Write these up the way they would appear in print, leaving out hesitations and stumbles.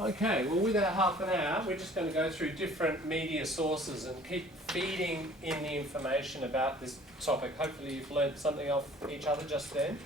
Okay, well with our half an hour, we're just going to go through different media sources and keep feeding in the information about this topic. Hopefully you've learned something off each other just then.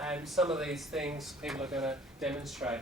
And some of these things people are going to demonstrate.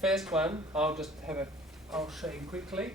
First one, I'll show you quickly.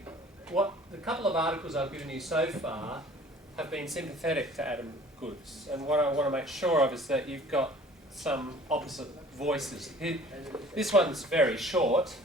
The couple of articles I've given you so far have been sympathetic to Adam Goodes. And what I want to make sure of is that you've got some opposite voices. This one's very short,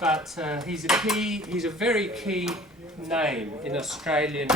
but he's a very key name in Australian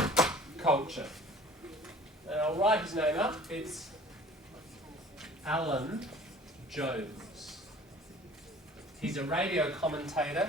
culture. And I'll write his name up. It's Alan Jones. He's a radio commentator,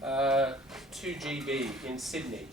2GB in Sydney.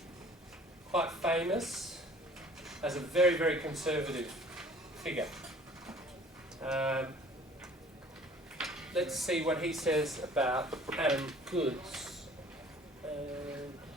Quite famous as a very, very conservative figure. Let's see what he says about Adam Goodes.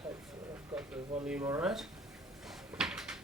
Hopefully I've got the volume all right.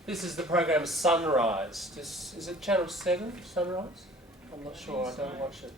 This is the program Sunrise. Is it Channel 7, Sunrise? I'm not sure, I don't watch it.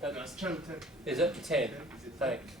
No, it's Channel 10. Is it? 10. Thanks.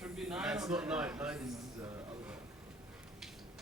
Should be 9. It's not 9. 9 is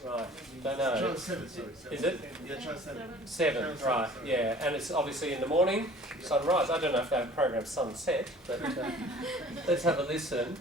Right, don't know. Channel 7, sorry. 7. Is it? Yeah, Channel 7. 7, Channel 7, right, sorry. yeah. And it's obviously in the morning, Sunrise. I don't know if they have a program Sunset, but let's have a listen.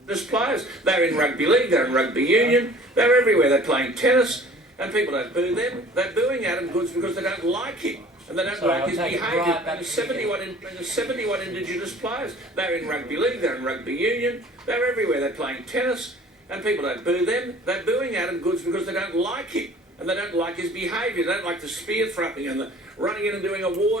There's players. They're in rugby league, they're in rugby union, they're everywhere. They're playing tennis, and people don't boo them. They're booing Adam Goodes because they don't like him. And they don't like his behaviour. Right, and there's 71 Indigenous players. They're in rugby league, they're in rugby union, they're everywhere. They're playing tennis, and people don't boo them. They're booing Adam Goodes because they don't like him. And they don't like his behaviour. They don't like the spear thrupping and the running in and doing a war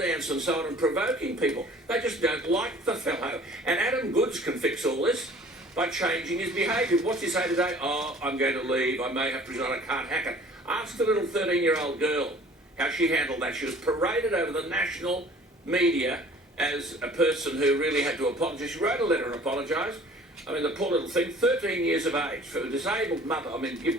dance and so on and provoking people. They just don't like the fellow. And Adam Goodes can fix all this by changing his behaviour. What's he say today? Oh, I'm going to leave. I may have to resign. I can't hack it. Ask the little 13-year-old girl how she handled that. She was paraded over the national media as a person who really had to apologise. She wrote a letter and apologised. I mean, the poor little thing, 13 years of age, for a disabled mother. I mean, give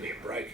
me a break.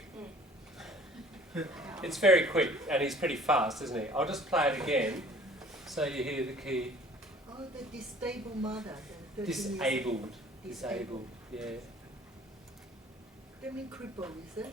It's very quick, and he's pretty fast, isn't he? I'll just play it again, so you hear the key. Oh, the disabled mother. The Disabled. Disabled. Yeah. That means crippled, is it?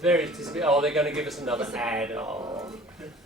Very disability. Oh, they're going to give us another ad. Oh.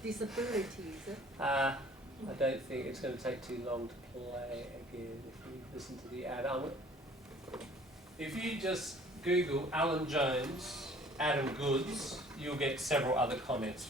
Disability, is it? I don't think it's going to take too long to play again if you listen to the ad. If you just Google Alan Jones, Adam Goodes, you'll get several other comments.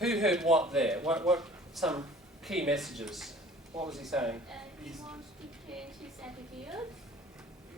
Who heard what there? What some key messages? What was he saying? He wants to change his attitude.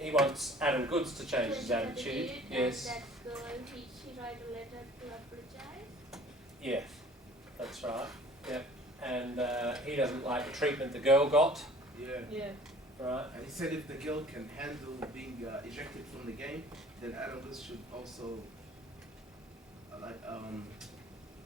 He wants Adam Goodes to change his attitude. Yes. And that girl, she write a letter to apologize. Yes, that's right. Yep. And he doesn't like the treatment the girl got. Yeah. Right. And he said if the girl can handle being ejected from the game, then Adam Goodes should also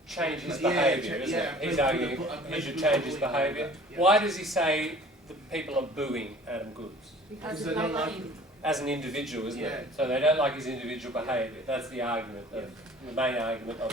change his behaviour, isn't it? He's arguing he should change his behaviour. Yeah. Why does he say the people are booing Adam Goodes? Because they don't like him. As an individual, isn't Yeah. it? So they don't like his individual behaviour. That's the argument, the main argument of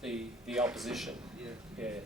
the opposition. Yeah. Yeah.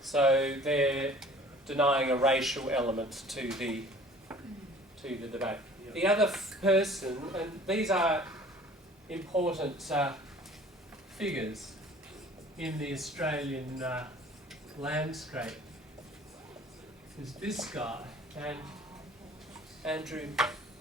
So they're denying a racial element to the debate. Yeah. The other person, and these are important figures in the Australian landscape, is this guy, and Andrew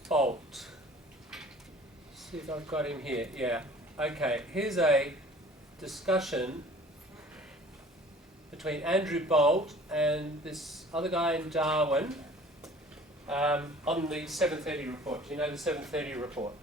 Bolt. See if I've got him here. Yeah. Okay. Here's a discussion between Andrew Bolt and this other guy in Darwin on the 7:30 report. Do you know the 7:30 report?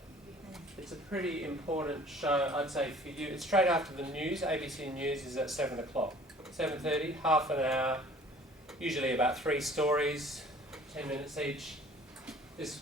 It's a pretty important show, I'd say, for you. It's straight after the news. ABC News is at 7 o'clock. 7:30, half an hour, usually about 3 stories, 10 minutes each. It's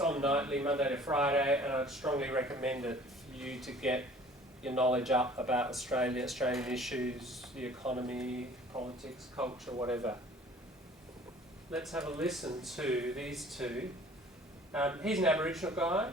on nightly, Monday to Friday, and I'd strongly recommend it for you to get your knowledge up about Australia, Australian issues, the economy, politics, culture, whatever. Let's have a listen to these two. He's an Aboriginal guy,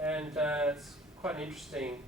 and it's quite an interesting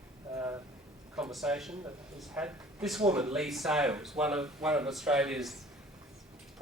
conversation that he's had. This woman, Lee Sales, one of Australia's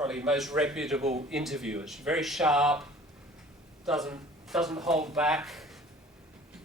probably most reputable interviewer. She's very sharp, doesn't hold back,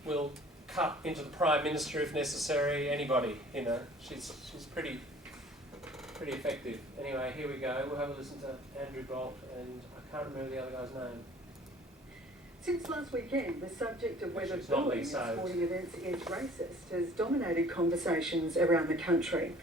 will cut into the Prime Minister if necessary, anybody, you know. She's pretty effective. Anyway, here we go. We'll have a listen to Andrew Bolt, and I can't remember the other guy's name. Since last weekend, the subject of whether She's not bullying being at saved. sporting events is racist has dominated conversations around the country.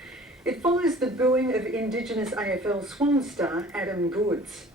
It follows the booing of Indigenous AFL Swan star Adam Goodes.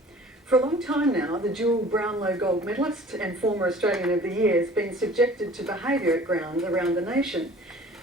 For a long time now, the dual Brownlow gold medalist and former Australian of the Year has been subjected to behaviour at grounds around the nation.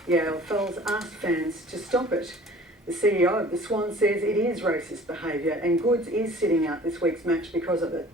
The AFL's asked fans to stop it. The CEO of the Swan says it is racist behaviour and Goodes is sitting out this week's match because of it.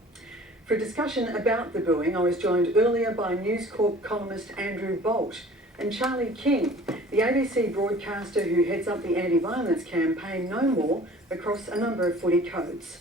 For a discussion about the booing, I was joined earlier by News Corp columnist Andrew Bolt and Charlie King, the ABC broadcaster who heads up the anti-violence campaign No More across a number of footy codes.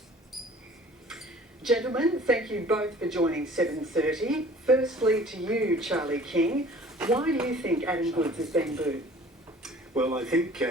Gentlemen, thank you both for joining 7:30. Firstly to you, Charlie King, why do you think Adam Goodes has been booed? Well, I think,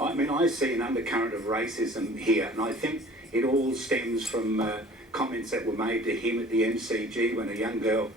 I see an undercurrent of racism here, and I think it all stems from comments that were made to him at the MCG when a young girl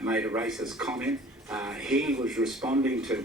made a racist comment. He was responding to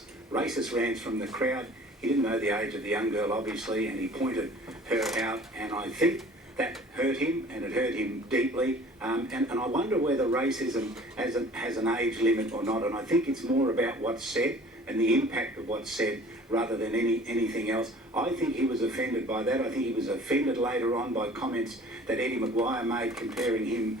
racist rants from the crowd. He didn't know the age of the young girl, obviously, and he pointed her out, and I think that hurt him, and it hurt him deeply. And I wonder whether racism has an age limit or not, and I think it's more about what's said and the impact of what's said rather than anything else. I think he was offended by that. I think he was offended later on by comments that Eddie Maguire made comparing him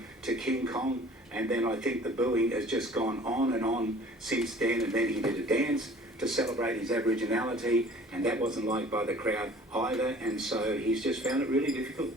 to King Kong, and then I think the booing has just gone on and on since then, and then he did a dance to celebrate his Aboriginality, and that wasn't liked by the crowd either, and so he's just found it really difficult.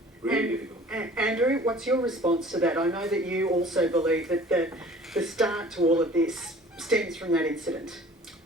Andrew, what's your response to that? I know that you also believe that the start to all of this stems from that incident.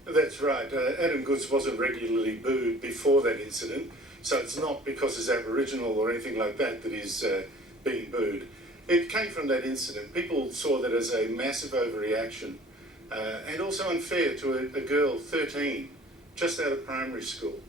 That's right. Adam Goodes wasn't regularly booed before that incident, so it's not because he's Aboriginal or anything like that that he's being booed. It came from that incident. People saw that as a massive overreaction and also unfair to a girl, 13, just out of primary school.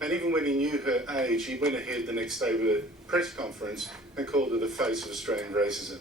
And even when he knew her age, he went ahead the next day with a press conference and called her the face of Australian racism.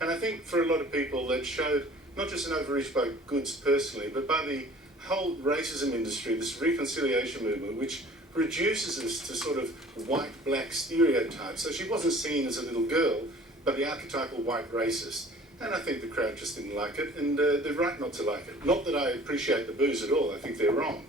And I think for a lot of people that showed not just an overreach by Goodes personally, but by the whole racism industry, this reconciliation movement, which reduces us to sort of white-black stereotypes. So she wasn't seen as a little girl, but the archetypal white racist. And I think the crowd just didn't like it, and they're right not to like it. Not that I appreciate the boos at all, I think they're wrong,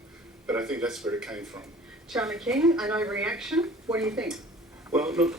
but I think that's where it came from. Charlie King, an overreaction. What do you think? Well, look,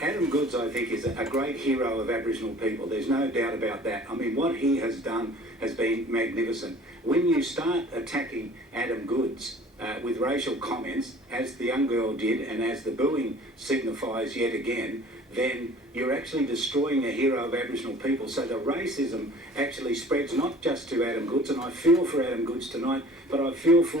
Adam Goodes, I think, is a great hero of Aboriginal people. There's no doubt about that. I mean, what he has done has been magnificent. When you start attacking Adam Goodes with racial comments, as the young girl did, and as the booing signifies yet again, then you're actually destroying a hero of Aboriginal people. So the racism actually spreads not just to Adam Goodes, and I feel for Adam Goodes tonight, but I feel for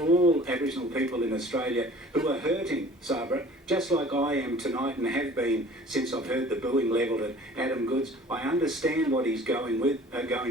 all Aboriginal people in Australia who are hurting, Sabra, just like I am tonight and have been since I've heard the booing levelled at Adam Goodes. I understand what he's going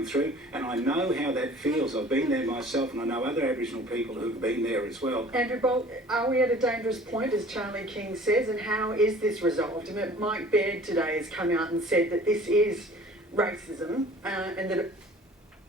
through, and I know how that feels. I've been there myself, and I know other Aboriginal people who've been there as well. Andrew Bolt, are we at a dangerous point, as Charlie King says, and how is this resolved? I mean, Mike Baird today has come out and said that this is racism, and that it...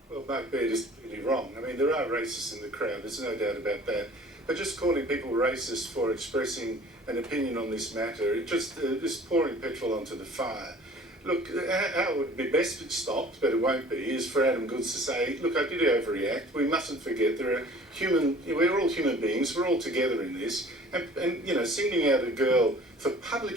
Well, Mike Baird is really wrong. I mean, there are racists in the crowd, there's no doubt about that. But just calling people racist for expressing an opinion on this matter, it just pouring petrol onto the fire. Look, how it would be best it stopped, but it won't be, is for Adam Goodes to say, look, I did overreact. We mustn't forget we're all human beings, we're all together in this. And you know, singling out a girl for public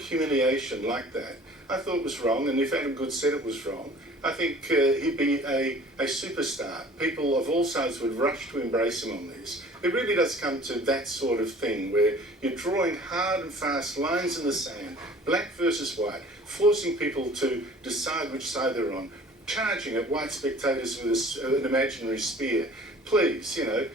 humiliation like that, I thought was wrong, and if Adam Goodes said it was wrong, I think he'd be a superstar. People of all sides would rush to embrace him on this. It really does come to that sort of thing where you're drawing hard and fast lines in the sand, black versus white, forcing people to decide which side they're on, charging at white spectators with an imaginary spear. Please, you know,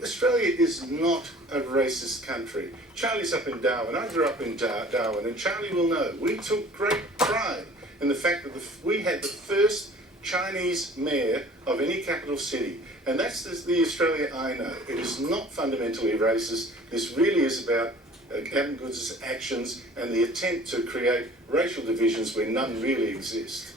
Australia is not a racist country. Charlie's up in Darwin. I grew up in Darwin, and Charlie will know we took great pride in the fact that we had the first Chinese mayor of any capital city. And that's the Australia I know. It is not fundamentally racist. This really is about Adam Goods' actions and the attempt to create racial divisions where none really exist.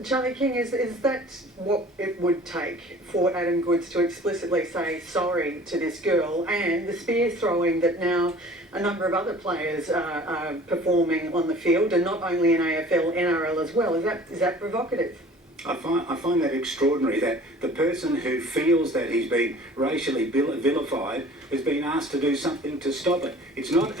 Charlie King, is that what it would take for Adam Goods to explicitly say sorry to this girl, and the spear throwing that now a number of other players are performing on the field, and not only in AFL, NRL as well? Is that provocative? I find that extraordinary, that the person who feels that he's been racially vilified has been asked to do something to stop it. It's not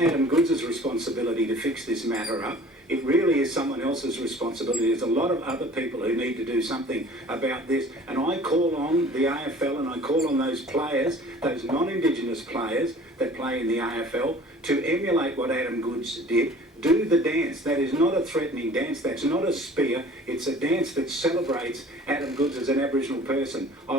Adam Goods' responsibility to fix this matter up. It really is someone else's responsibility. There's a lot of other people who need to do something about this. And I call on the AFL and I call on those players, those non-Indigenous players that play in the AFL, to emulate what Adam Goods did. Do the dance. That is not a threatening dance. That's not a spear. It's a dance that celebrates Adam Goods as an Aboriginal person. I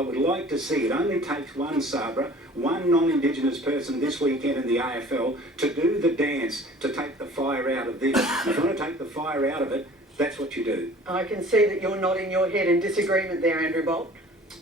would like to see, it only takes one Sabra, one non-Indigenous person this weekend in the AFL to do the dance to take the fire out of this. If you want to take the fire out of it, that's what you do. I can see that you're nodding your head in disagreement there, Andrew Bolt.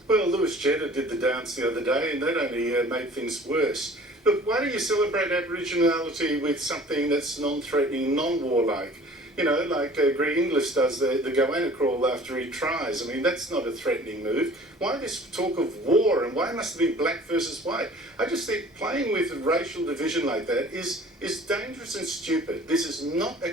Well, Lewis Jetta did the dance the other day and that only made things worse. Look, why do you celebrate Aboriginality with something that's non-threatening, non-warlike? You know, like Greg Inglis does the goanna crawl after he tries. I mean, that's not a threatening move. Why this talk of war, and why must it be black versus white? I just think playing with racial division like that is dangerous and stupid. This is not a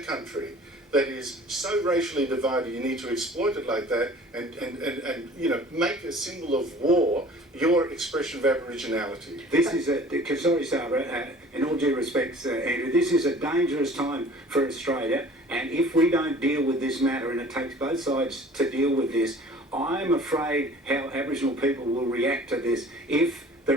country that is so racially divided you need to exploit it like that and you know, make a symbol of war your expression of Aboriginality. This is a, sorry Sarah, in all due respects, Andrew, this is a dangerous time for Australia, and if we don't deal with this matter, and it takes both sides to deal with this, I'm afraid how Aboriginal people will react to this if the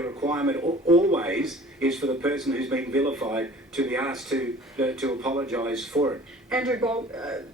requirement always is for the person who's been vilified to be asked to apologise for it. Andrew Bolt,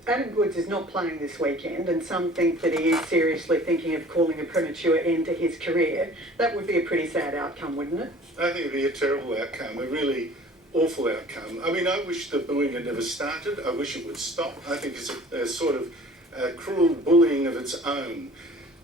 Adam Goods is not playing this weekend, and some think that he is seriously thinking of calling a premature end to his career. That would be a pretty sad outcome, wouldn't it? I think it would be a terrible outcome, a really awful outcome. I mean, I wish the booing had never started. I wish it would stop. I think it's a sort of cruel bullying of its own.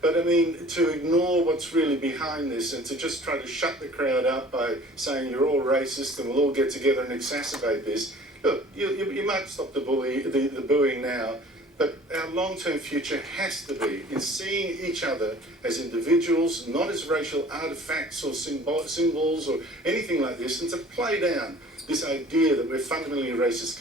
But I mean, to ignore what's really behind this and to just try to shut the crowd up by saying you're all racist and we'll all get together and exacerbate this. Look, you might stop the booing now, but our long-term future has to be in seeing each other as individuals, not as racial artefacts or symbols or anything like this, and to play down this idea that we're fundamentally a racist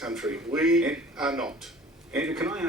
country. We are not. Andrew, can I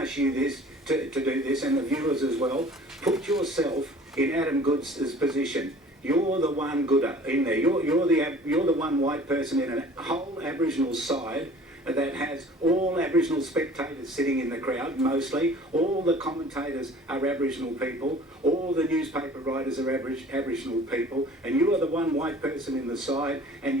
ask you this, to do this, and the viewers as well? Put yourself in Adam Goods' position. You're the one gooder in there. You're the one white person in a whole Aboriginal side that has all Aboriginal spectators sitting in the crowd, mostly. All the commentators are Aboriginal people. All the newspaper writers are Aboriginal people. And you are the one white person in the side, and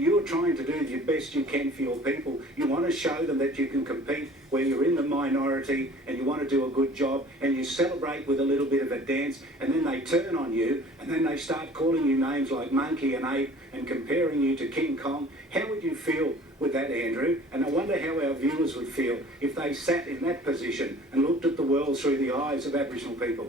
you're trying to do the best you can for your people. You want to show them that you can compete where you're in the minority and you want to do a good job, and you celebrate with a little bit of a dance, and then they turn on you, and then they start calling you names like monkey and ape and comparing you to King Kong. How would you feel with that, Andrew? And I wonder how our viewers would feel if they sat in that position and looked at the world through the eyes of Aboriginal people.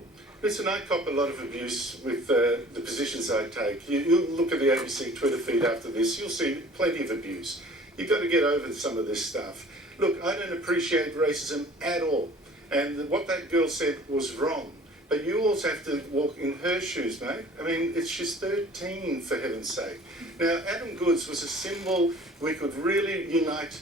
Listen, I cop a lot of abuse with the positions I take. You look at the ABC Twitter feed after this, you'll see plenty of abuse. You've got to get over some of this stuff. Look, I don't appreciate racism at all. And what that girl said was wrong. But you also have to walk in her shoes, mate. I mean, she's 13, for heaven's sake. Now, Adam Goods was a symbol we could really unite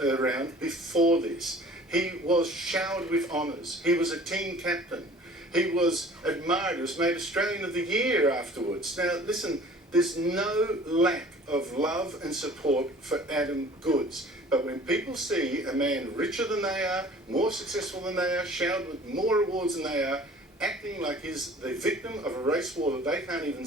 around before this. He was showered with honours. He was a team captain. He was admired. He was made Australian of the Year afterwards. Now, listen, there's no lack of love and support for Adam Goods. But when people see a man richer than they are, more successful than they are, showered with more awards than they are, acting like he's the victim of a race war that they can't even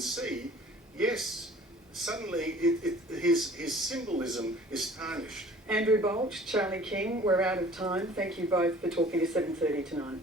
see, yes, suddenly his symbolism is tarnished. Andrew Bolt, Charlie King, we're out of time. Thank you both for talking to 7:30 tonight.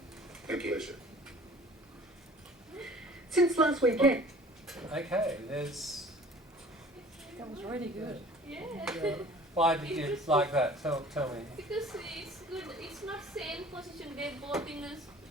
Thank you. Pleasure. Since last weekend. Okay, there's... That was really good. Yeah. Why did you like that? Tell me. Because it's good. It's not same position. They're both in a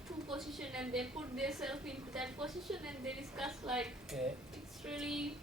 two position, and they put themselves into that position, and they discuss like Yeah. it's really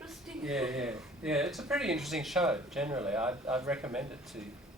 interesting. Yeah. It's a pretty interesting show. Generally, I'd recommend it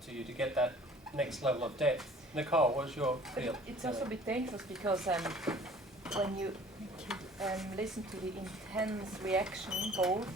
to you to get that next level of depth. Nicole, what's your But feel? it's also a bit dangerous because when you listen to the intense reaction both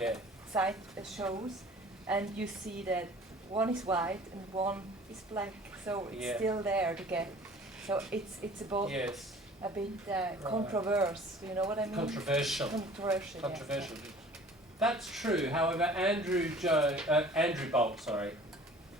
Yeah. side shows, and you see that one is white and one is black, so it's Yeah. still there to get. So it's about Yes. a bit controversial. You know what I mean? Controversial. Controversial. yeah. Controversial. That's true. However, Andrew Bolt,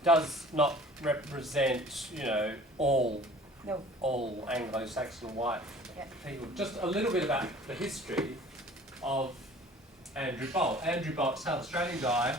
does not represent, all No. Anglo-Saxon white Yeah. people. Just a little bit about the history of Andrew Bolt. Andrew Bolt, South Australian guy,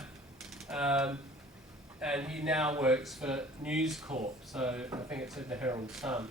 and he now works for News Corp. So I think it's in the Herald Sun,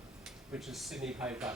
which is Sydney paper.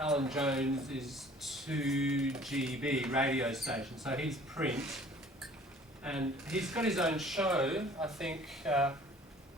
Alan Jones is 2GB radio station, so he's print. And he's got his own show, I think,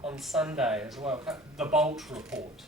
on Sunday as well, The Bolt Report.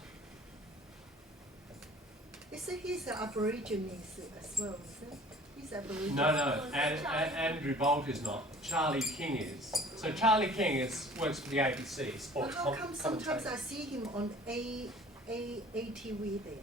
He's an Aborigines as well, is it? He's Aborigine. No, Andrew Bolt is not. Charlie King is. So Charlie King works for the ABC, But sports how come sometimes commentator. I see him on ATV there?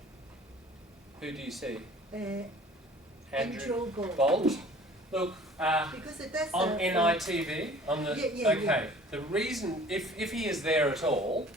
Who do you see? Andrew Andrew Bolt. Bolt? Look, Because that's on NITV, on the Yeah. okay. The reason, if he is there at all,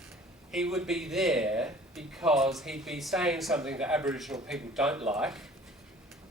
he would be there because he'd be saying something that Aboriginal people don't like,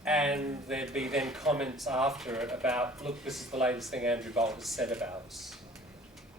and there'd be then comments after it about, look, this is the latest thing Andrew Bolt has said about us.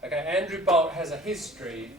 Okay, Andrew Bolt has a history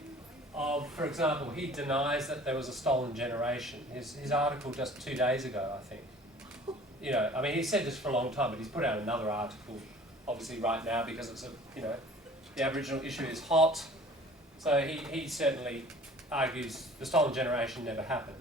of, for example, he denies that there was a stolen generation. His article just 2 days ago, I think. I mean, he said this for a long time, but he's put out another article, obviously right now, because it's the Aboriginal issue is hot. So he certainly argues the stolen generation never happened.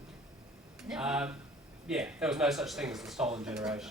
Yeah, there was no such thing as the stolen generation.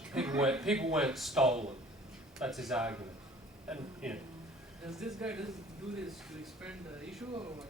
People weren't stolen. That's his argument. And Does this guy do this to expand the issue or what?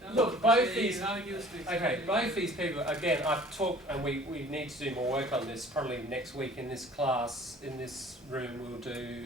In terms look, of both say, these. he argues to expand Okay, the both issue. these people. Again, I've talked, and we need to do more work on this. Probably next week in this class, in this room, we'll do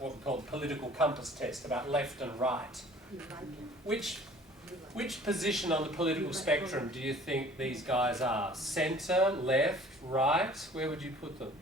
what we call the political compass test about left and right. Which position on the political spectrum do you think these guys are? Centre, left, right? Where would you put them?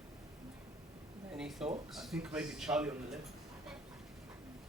Any I thoughts? think maybe Charlie on the left.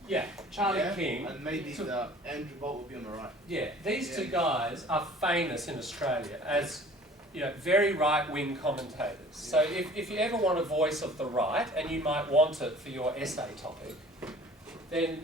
Yeah, Charlie Yeah, King. and maybe So- the Andrew Bolt will be on the right. Yeah, these two Yeah. guys are famous in Australia as very right-wing commentators. So if you ever want a voice of the right, and you might want it for your essay topic, then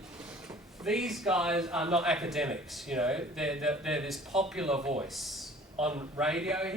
these guys are not academics. They're this popular voice on radio.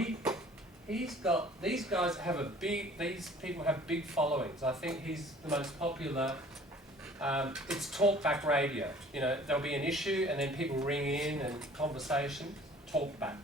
These guys have these people have big followings. I think he's the most popular. It's talkback radio. There'll be an issue and then people ring in and conversation, talkback.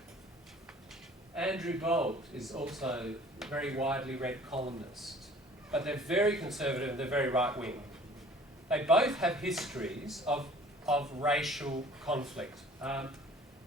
Andrew Bolt is also a very widely read columnist, but they're very conservative and they're very right-wing. They both have histories of racial conflict.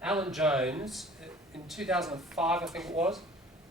Alan Jones, in 2005 I think it was,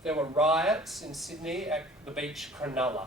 there were riots in Sydney at the beach Cronulla,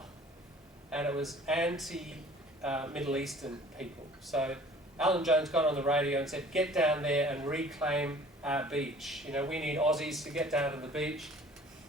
and it was anti-Middle Eastern people. So Alan Jones got on the radio and said, get down there and reclaim our beach. We need Aussies to get down to the beach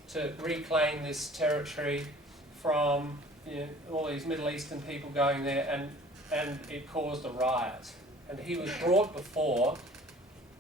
to reclaim this territory from all these Middle Eastern people going there, and it caused a riot. And he was brought before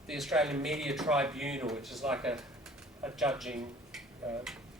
the Australian Media Tribunal, which is like a judging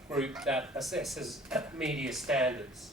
group that assesses media standards.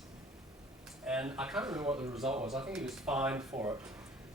And I can't remember what the result was. I think he was fined for it.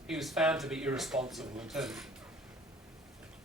He was found to be irresponsible in terms of...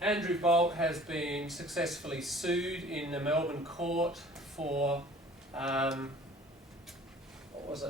Andrew Bolt has been successfully sued in the Melbourne court for,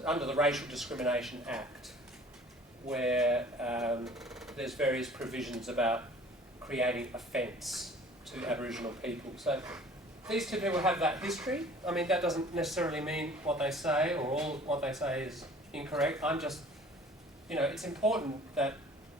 under the Racial Discrimination Act, where there's various provisions about creating offence to Aboriginal people. So these two people have that history. I mean, that doesn't necessarily mean what they say or all what they say is incorrect. I'm just, it's important that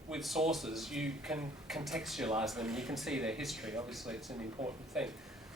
with sources you can contextualise them, you can see their history. Obviously it's an important thing.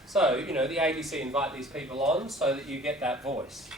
So, the ABC invite these people on so that you get that voice.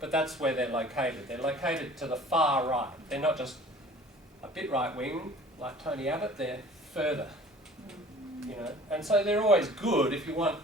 but that's where they're located. They're located to the far right. They're not just a bit right-wing like Tony Abbott, they're further, you know. And so they're always good if you want,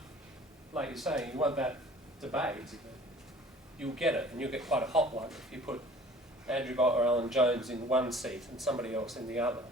like you're saying, you want that debate. You'll get it, and you'll get quite a hot one if you put Andrew Bolt or Alan Jones in one seat and somebody else in the other.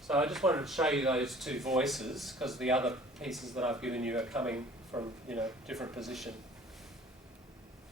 So I just wanted to show you those two voices, because the other pieces that I've given you are coming from, you know, different position.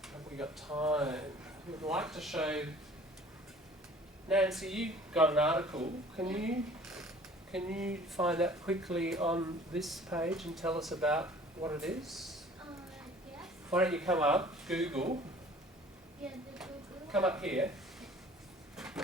Have we got time? I would like to show Nancy. You got an article. Can you find that quickly on this page and tell us about what it is? Yes. Why don't you come up, Google, Yeah, the Google. come up here,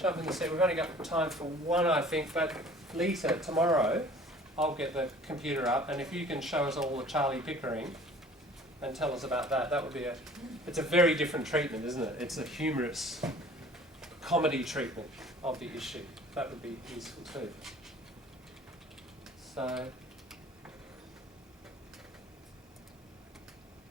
jump in the seat. We've only got time for one, I think, but later, tomorrow, I'll get the computer up, and if you can show us all the Charlie Pickering and tell us about that, that would be it's a very different treatment, isn't it? It's a humorous comedy treatment of the issue. That would be useful too. So,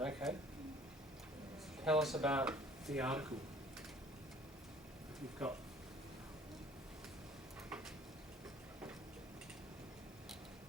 okay. Tell us about the article you've got.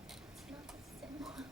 It's not the same one.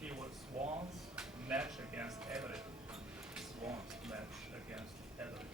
Keyword swans match against everything. Swans match against everything.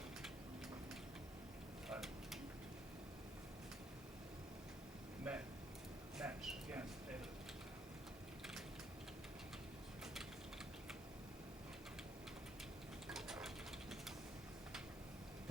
Right. Match against everything.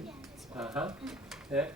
Yeah, this one. Uh-huh. Yeah.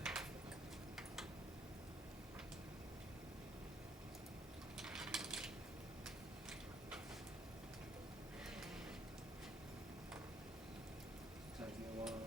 Taking a while.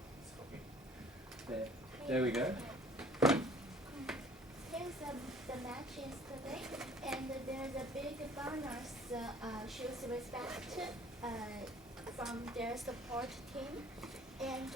There we go. Here's the match yesterday, and there's a big banners shows respect from their support team, and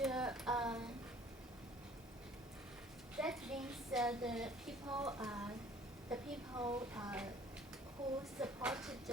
that means the people who supported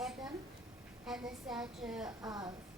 Adam, and they said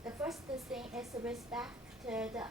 the first thing is respect the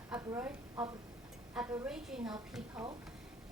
Aboriginal people,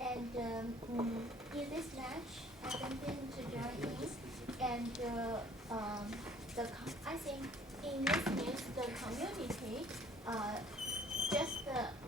and in this match, Adam didn't join in, and I think in this news the community just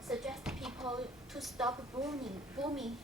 suggest people to stop booing him. Booing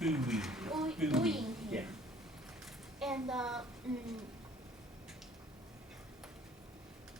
him. Yeah. And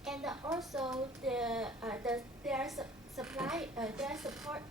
and also their support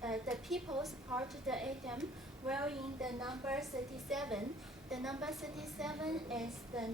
the people support the Adam wearing the number 37. The number 37 is the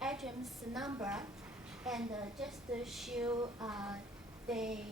Adam's number, and just to show they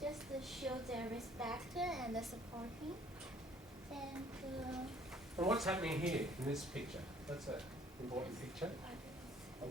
just to show their respect and supporting. And what's happening here in this picture? That's an important picture.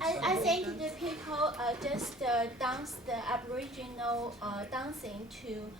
I think the people just dance the Aboriginal dancing to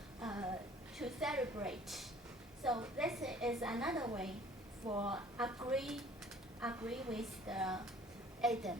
celebrate. So this is another way for agree with the Adam.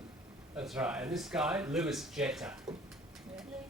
That's right. And this guy, Lewis Jetta,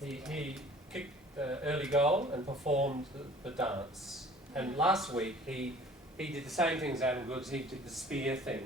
he kicked the early goal and performed the dance. And last week he did the same thing as Adam Goods. He did the spear thing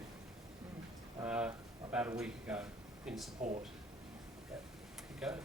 about a week ago in support. Okay. Keep going.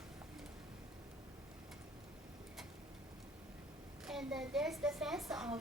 And there's the fans of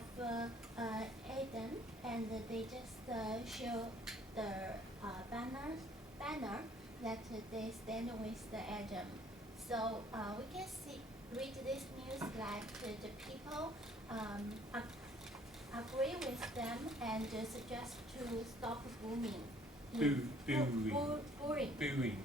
Adam, and they just show the banner that they stand with the Adam. So we can read this news like the people agree with them and suggest to stop booming. Booing,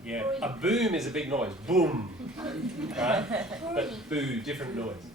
yeah. Booing. A boom is a big noise. Boom. Right? Booing. But boo, different noise.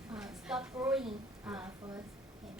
Stop booing for him.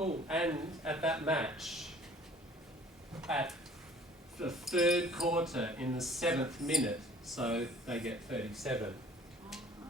Cool. And at that match, at the third quarter in the 7th minute, so they get 37,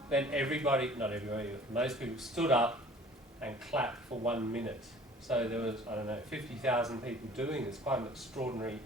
then everybody, not everybody, most people stood up and clapped for 1 minute. So there was, I don't know, 50,000 people doing this, quite an extraordinary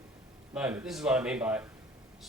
moment. This is what I mean by,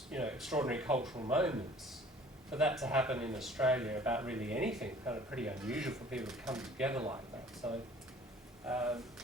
extraordinary cultural moments. For that to happen in Australia about really anything, kind of pretty unusual for people to come together like that. So,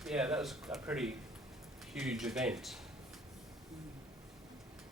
yeah, that was a pretty huge event.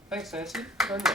Thanks, Nancy. Thank you.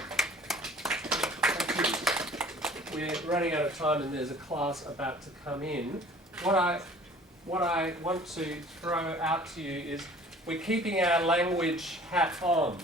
We're running out of time and there's a class about to come in. What I want to throw out to you is we're keeping our language hat on.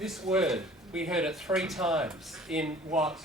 This word, we heard it 3 times in what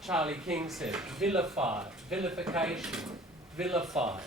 Charlie King said. Vilify, vilification, vilify.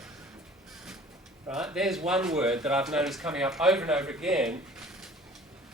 Right? There's one word that I've noticed coming up over and over again.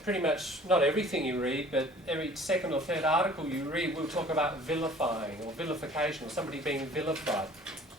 Pretty much not everything you read, but every second or third article you read will talk about vilifying or vilification or somebody being vilified.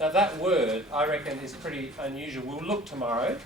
Now that word, I reckon, is pretty unusual. We'll look tomorrow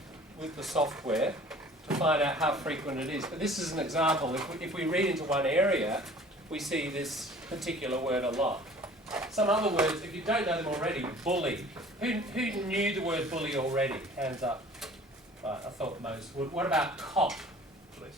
with the software to find out how frequent it is. But this is an example. If we read into one area, we see this particular word a lot. Some other words, if you don't know them already, bully. Who knew the word bully already? Hands up. Right, I thought most would. What about cop?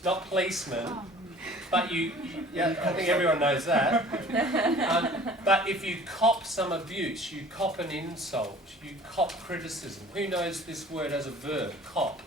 Not policeman, but yeah, I think everyone knows that. But if you cop some abuse, you cop an insult, you cop criticism. Who knows this word as a verb, cop?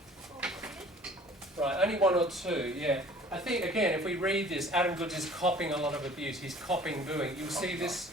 Right, only 1 or 2, yeah. I think, again, if we read this, Adam Goods is copping a lot of abuse. He's copping booing. You'll see this.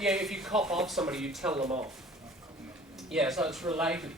Yeah, if you cop off somebody, you tell them off. Yeah, so it's related.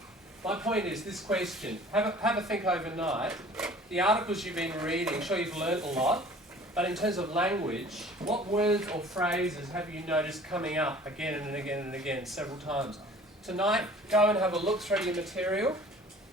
My point is this question. Have a think overnight. The articles you've been reading, sure you've learnt a lot, but in terms of language, what words or phrases have you noticed coming up again and again and again several times? Tonight, go and have a look through your material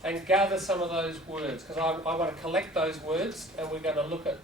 and gather some of those words, because I want to collect those words and we're going to look at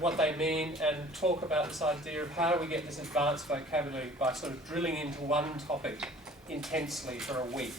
what they mean and talk about this idea of how do we get this advanced vocabulary by sort of drilling into one topic intensely for a week.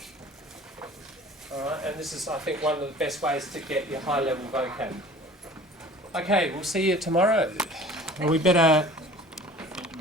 Alright, and this is, I think, one of the best ways to get your high-level vocab. Okay, we'll see you tomorrow. Well, we better